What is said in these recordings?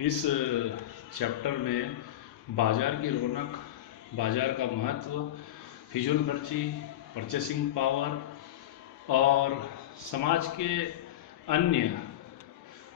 इस चैप्टर में बाजार की रौनक, बाजार का महत्व, फिजूल खर्ची, परचेसिंग पावर और समाज के अन्य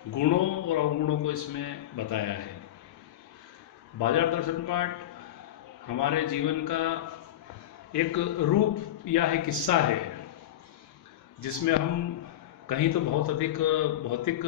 गुणों और अवगुणों को इसमें बताया है। बाजार दर्शन पाठ हमारे जीवन का एक रूप या एक हिस्सा है जिसमें हम कहीं तो बहुत अधिक भौतिक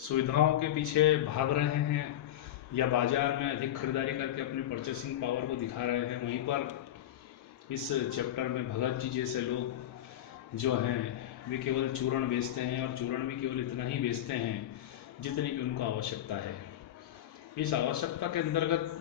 सुविधाओं के पीछे भाग रहे हैं या बाजार में अधिक खरीदारी करके अपनी परचेसिंग पावर को दिखा रहे हैं। वहीं पर इस चैप्टर में भगत जी जैसे लोग जो हैं वे केवल चूर्ण बेचते हैं और चूर्ण भी केवल इतना ही बेचते हैं जितनी की उनको आवश्यकता है। इस आवश्यकता के अंतर्गत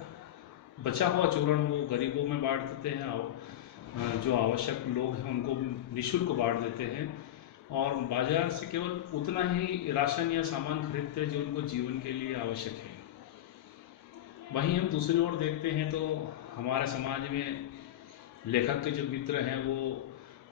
बचा हुआ चूर्ण वो गरीबों में बांट देते हैं और जो आवश्यक लोग हैं उनको निःशुल्क बांट देते हैं और बाजार से केवल उतना ही राशन या सामान खरीदते हैं जो उनको जीवन के लिए आवश्यक है। वहीं हम दूसरी ओर देखते हैं तो हमारे समाज में लेखक के जो मित्र हैं वो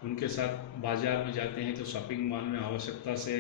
उनके साथ बाजार में जाते हैं तो शॉपिंग मॉल में आवश्यकता से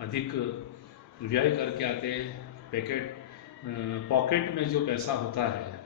अधिक व्यय करके आते हैं। पॉकेट में जो पैसा होता है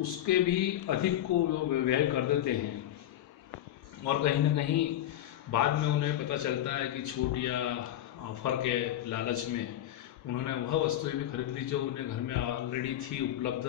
उसके भी अधिक को वो व्यय कर देते हैं और कहीं ना कहीं बाद में उन्हें पता चलता है कि छूट या ऑफर के लालच में उन्होंने वह वस्तुएं भी खरीद ली जो उन्हें घर में ऑलरेडी थी उपलब्ध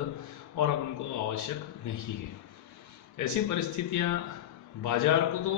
और अब उनको आवश्यक नहीं है। ऐसी परिस्थितियां बाजार को तो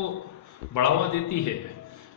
बढ़ावा देती है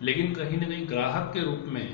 लेकिन कहीं ना कहीं ग्राहक के रूप में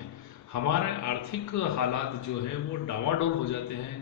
हमारे आर्थिक हालात जो है वो डावाडोल हो जाते हैं,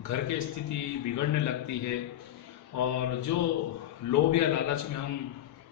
घर की स्थिति बिगड़ने लगती है और जो लोभ या लालच में हम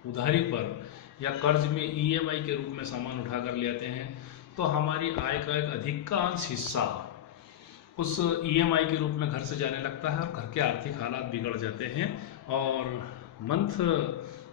उधारी पर या कर्ज में ईएमआई के रूप में सामान उठा कर ले आते हैं तो हमारी आय का एक अधिकांश हिस्सा उस ईएमआई के रूप में घर से जाने लगता है और घर के आर्थिक हालात बिगड़ जाते हैं और मंथ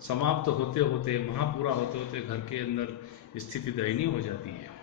समाप्त होते होते माह पूरा होते होते घर के अंदर स्थिति दयनीय हो जाती है।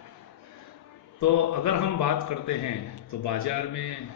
तो अगर हम बात करते हैं तो बाजार में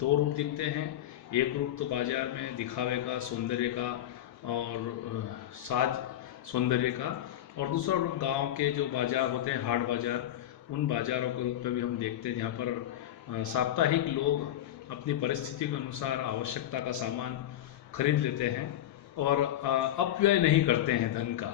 दो रूप दिखते हैं। एक रूप तो बाजार में दिखावे का, सौंदर्य का और साज सौंदर्य का, और दूसरा रूप गांव के जो बाजार होते हैं हाट बाजार, उन बाजारों के रूप में भी हम देखते हैं जहाँ पर साप्ताहिक लोग अपनी परिस्थिति के अनुसार आवश्यकता का सामान खरीद लेते हैं और अपव्यय नहीं करते हैं धन का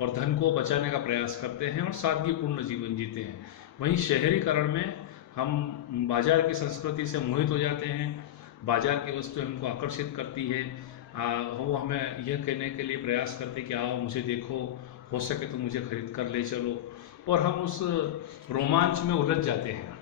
और धन को बचाने का प्रयास करते हैं और सादगीपूर्ण जीवन जीते हैं। वहीं शहरीकरण में हम बाजार की संस्कृति से मोहित हो जाते हैं, बाजार की वस्तुएं हमको आकर्षित करती है, वो हमें यह कहने के लिए प्रयास करते कि आओ मुझे देखो, हो सके तो मुझे खरीद कर ले चलो, और हम उस रोमांच में उलझ जाते हैं।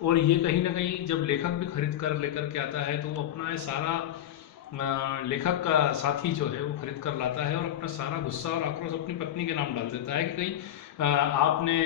और ये कहीं ना कहीं जब लेखक भी खरीद कर लेकर के आता है तो वो अपना सारा लेखक का साथी जो है वो खरीद कर लाता है और अपना सारा गुस्सा और आक्रोश अपनी पत्नी के नाम डाल देता है कि कहीं आपने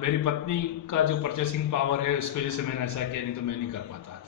मेरी पत्नी का जो परचेसिंग पावर है उसकी वजह से मैंने ऐसा किया, नहीं तो मैं नहीं कर पाता।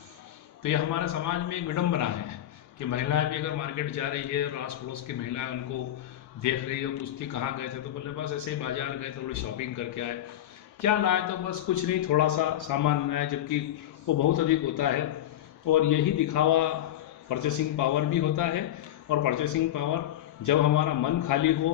तो ये हमारे समाज में एक विडंबना है कि महिलाएं भी अगर मार्केट जा रही है और आस पड़ोस की महिलाएं उनको देख रही है, पूछती कहाँ गए थे तो बोले बस ऐसे ही बाजार गए थे, थोड़ी शॉपिंग करके आए। क्या लाए तो बस कुछ नहीं, थोड़ा सा सामान लाए, जबकि वो बहुत अधिक होता है। और यही दिखावा परचेसिंग पावर भी होता है। और परचेसिंग पावर जब हमारा मन खाली हो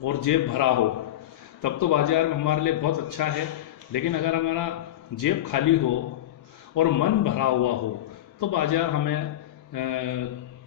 और जेब भरा हो तब तो बाजार में हमारे लिए बहुत अच्छा है, लेकिन अगर हमारा जेब खाली हो और मन भरा हुआ हो तो बाजार हमें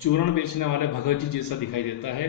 चूर्ण बेचने वाले भगत जी जैसा दिखाई देता है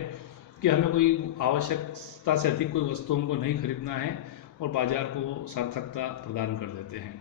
कि हमें कोई आवश्यकता से अधिक कोई वस्तु हमको नहीं खरीदना है और बाजार को सार्थकता प्रदान कर देते हैं।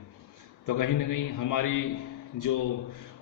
तो कहीं ना कहीं हमारी जो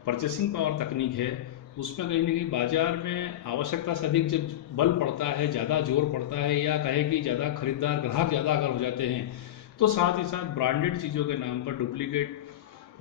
परचेसिंग पावर तकनीक है उसमें कहीं ना कहीं बाजार में आवश्यकता से अधिक जब बल पड़ता है, ज़्यादा जोर पड़ता है, या कहे कि ज़्यादा खरीदार ग्राहक ज़्यादा अगर हो जाते हैं तो साथ ही साथ ब्रांडेड चीज़ों के नाम पर डुप्लीकेट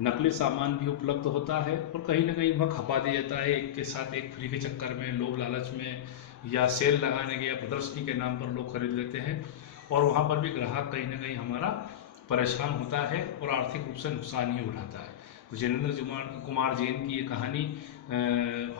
नकली सामान भी उपलब्ध होता है और कहीं ना कहीं वह खपा दिया जाता है एक के साथ एक फ्री के चक्कर में, लोभ लालच में, या सेल लगाने के या प्रदर्शनी के नाम पर लोग खरीद लेते हैं और वहाँ पर भी ग्राहक कहीं ना कहीं हमारा परेशान होता है और आर्थिक रूप से नुकसान ही उठाता है। तो जैनेंद्र कुमार जैन की ये कहानी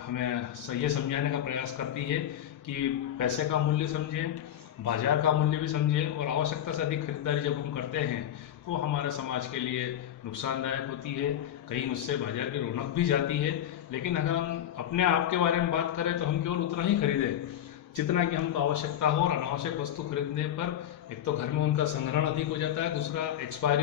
हमें ये समझाने का प्रयास करती है कि पैसे का मूल्य समझें, बाजार का मूल्य भी समझें और आवश्यकता से अधिक खरीदारी जब हम करते हैं तो हमारे समाज के लिए नुकसानदायक होती है। कहीं उससे बाजार की रौनक भी जाती है, लेकिन अगर हम अपने आप के बारे में बात करें तो हम केवल उतना ही खरीदें जितना कि हमको आवश्यकता हो। और अनावश्यक वस्तु खरीदने पर एक तो घर में उनका संग्रहण अधिक हो जाता है, दूसरा एक्सपायरी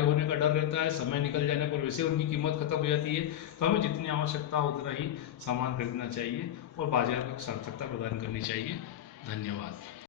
होने का डर रहता है, समय निकल जाने पर वैसे उनकी कीमत खत्म हो जाती है। तो हमें जितनी आवश्यकता हो उतना ही सामान खरीदना चाहिए और बाजार को सार्थकता प्रदान करनी चाहिए। धन्यवाद।